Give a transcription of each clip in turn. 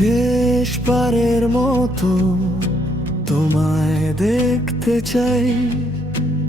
শেষবারের মতো তোমায় দেখতে চাই,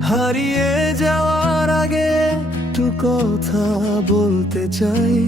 হারিয়ে যাওয়ার আগে একটু কথা বলতে চাই।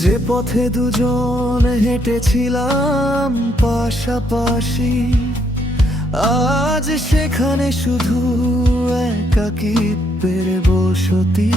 যে পথে দুজন হেঁটেছিলাম পাশাপাশি, আজ সেখানে শুধু একাকিত্বের বসতি।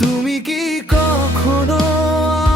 তুমি কি কখনো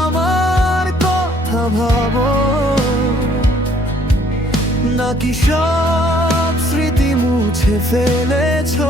আমার কথা ভাবো, নাকি সব স্মৃতি মুছে ফেলেছো?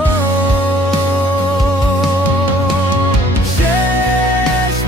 শেষবারের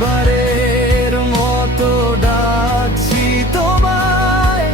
মতো ডাকছি তোমায়,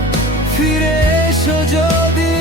ফিরে এসো যদি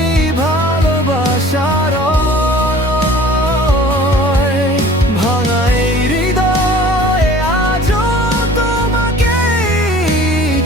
ভালোবাসার ভাঙা এই হৃদয়ে আজও তোমাকেই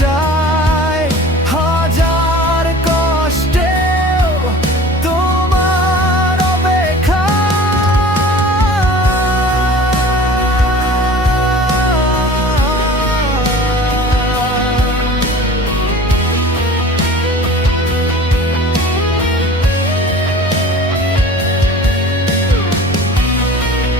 চাই। হাজার কষ্টেও তোমার অপেক্ষা।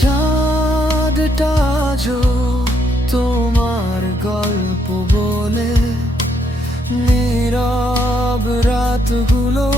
চাঁদটা আজও তোমার গল্প বলে, নীরব রাতগুলো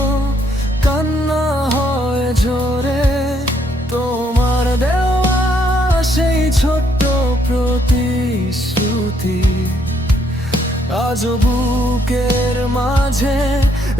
কান্না হয় ঝরে। তোমার দেওয়া সেই ছোট্ট প্রতিশ্রুতি আজও বুকের মাঝে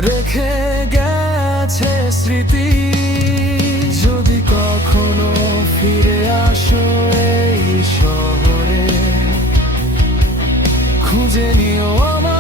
রেখে গেছে স্মৃতি। যদি কখনো ফিরে আসো এই শহরে, খুঁজে নিও আমার